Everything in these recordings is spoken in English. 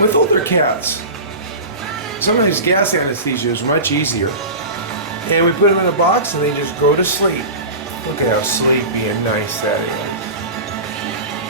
With older cats, sometimes gas anesthesia is much easier. And we put them in a box and they just go to sleep. Look at how sleepy and nice that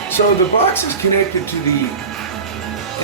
is. So the box is connected to the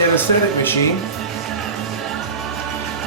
anesthetic machine.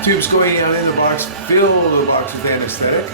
Tubes going out in the box fill the box with anesthetic.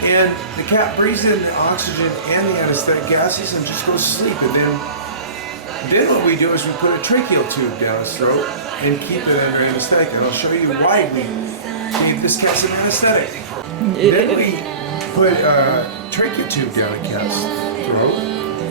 And the cat breathes in the oxygen and the anesthetic gases and just goes to sleep. And then what we do is we put a tracheal tube down his throat and keep it under anesthetic. And I'll show you why we gave this cat some anesthetic. Then we put a tracheal tube down a cat's throat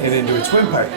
and into its windpipe.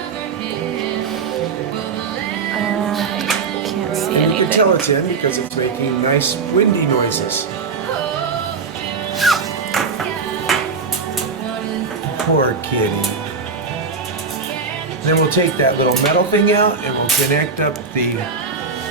Can't see And anything. you can tell it's in because it's making nice windy noises. Poor kitty. Then we'll take that little metal thing out and we'll connect up the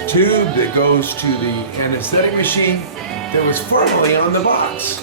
tube that goes to the anesthetic machine that was formerly on the box.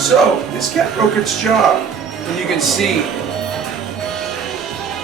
So, this cat broke its jaw, and you can see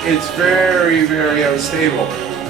it's very, very unstable.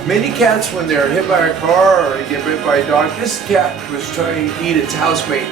Many cats, when they're hit by a car or they get bit by a dog, this cat was trying to eat its housemate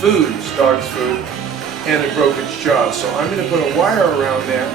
food, its dog's food, and it broke its jaw. So I'm going to put a wire around that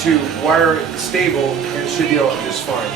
to wire it stable, and it should be able just fine.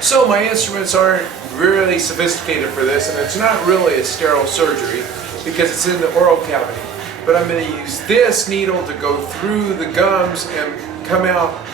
So my instruments aren't really sophisticated for this, and it's not really a sterile surgery because it's in the oral cavity. But I'm going to use this needle to go through the gums and come out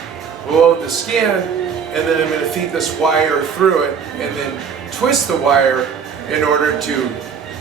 below the skin, and then I'm going to feed this wire through it and then twist the wire in order to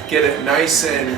get it nice and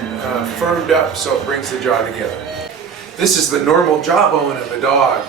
firmed up so it brings the jaw together. This is the normal jawbone of a dog.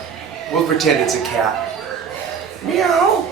We'll pretend it's a cat. Meow.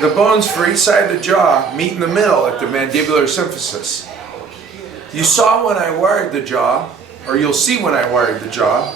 The bones for each side of the jaw meet in the middle at the mandibular symphysis. You saw when I wired the jaw, or you'll see when I wired the jaw,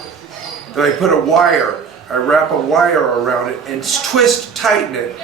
that I put a wire, I wrap a wire around it and twist, tighten it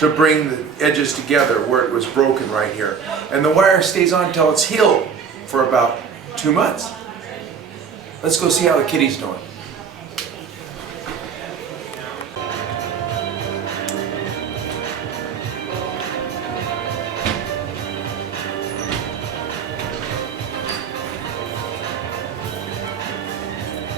to bring the edges together where it was broken right here. And the wire stays on until it's healed for about 2 months. Let's go see how the kitty's doing.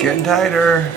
Getting tighter.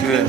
Good.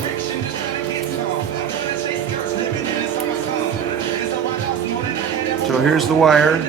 So here's the wire.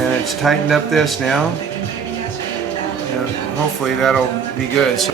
And it's tightened up this now. And hopefully that'll be good. So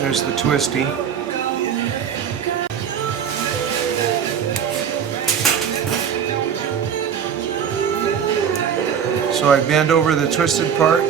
there's the twisty. So I bend over the twisted part.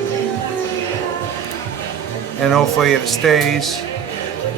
And hopefully it stays.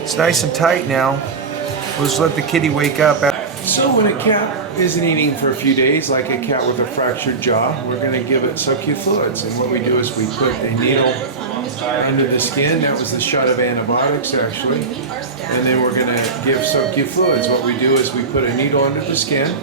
It's nice and tight now. We'll just let the kitty wake up. So when a cat isn't eating for a few days, like a cat with a fractured jaw, we're going to give it sub-Q fluids. And what we do is we put a needle under the skin. That was the shot of antibiotics, actually. And then we're going to give sub-Q fluids. What we do is we put a needle under the skin.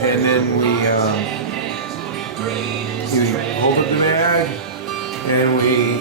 And then we hold up the bag. And we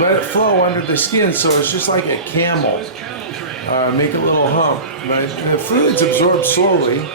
let it flow under the skin, so it's just like a camel. Make a little hump. But the fluids absorb slowly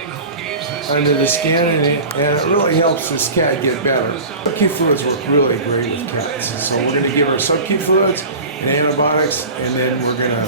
under the skin, and it really helps this cat get better. Subcu fluids work really great with cats. So we're going to give her subcu fluids and antibiotics, and then we're going to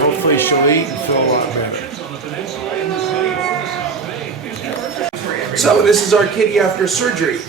hopefully she'll eat and feel a lot better. So this is our kitty after surgery.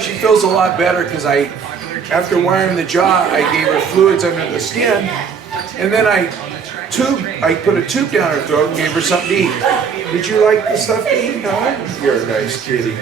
She feels a lot better because after wiring the jaw, I gave her fluids under the skin, and then I put a tube down her throat and gave her something to eat. Did you like the stuff to eat? No? You're a nice kitty.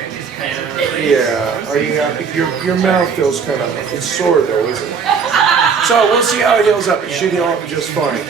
Yeah. Are you happy? Your mouth feels kind of, it's sore though, isn't it? So we'll see how it heals up. It should heal up just fine.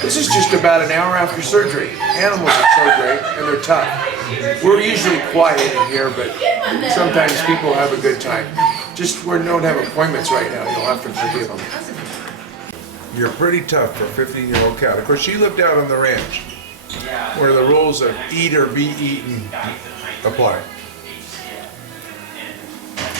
This is just about an hour after surgery. Animals are so great, and they're tough. We're usually quiet in here, but sometimes people have a good time. Just we don't have appointments right now. You'll have to forgive them. You're pretty tough for a 15-year-old cat. Of course, she lived out on the ranch, where the rules of eat or be eaten apply.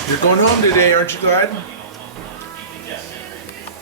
You're going home today, aren't you glad?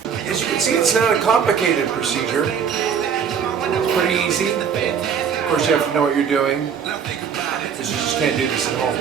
As you can see, it's not a complicated procedure. It's pretty easy. Of course, you have to know what you're doing, because you just can't do this at home.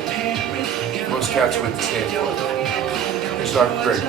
Most cats wouldn't stand for it. It's not great.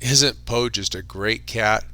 Isn't Poe just a great cat?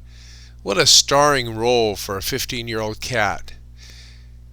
What a starring role for a 15-year-old cat.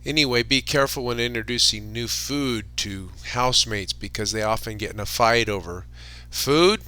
Anyway, be careful when introducing new food to housemates, because they often get in a fight over food,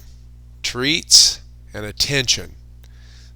treats, and attention.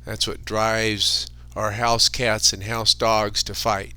That's what drives our house cats and house dogs to fight.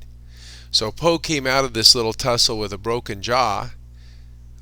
So Poe came out of this little tussle with a broken jaw.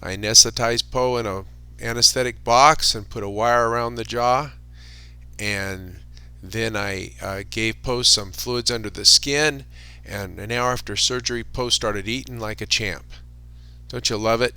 I anesthetized Poe in an anesthetic box and put a wire around the jaw, and then I gave Poe some fluids under the skin, and an hour after surgery Poe started eating like a champ. Don't you love it?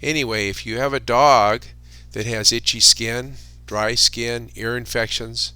Anyway, if you have a dog that has itchy skin, dry skin, ear infections,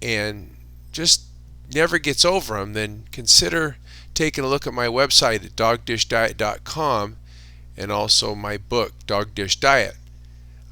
and just never gets over them, then consider taking a look at my website at dogdishdiet.com, and also my book, Dog Dish Diet.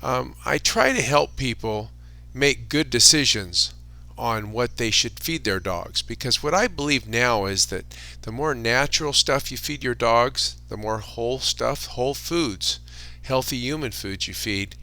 I try to help people make good decisions on what they should feed their dogs, because what I believe now is that the more natural stuff you feed your dogs, the more whole stuff, whole foods, healthy human foods you feed,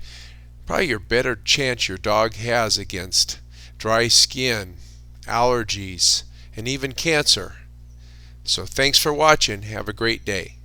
probably your better chance your dog has against dry skin, allergies, and even cancer. So thanks for watching. Have a great day.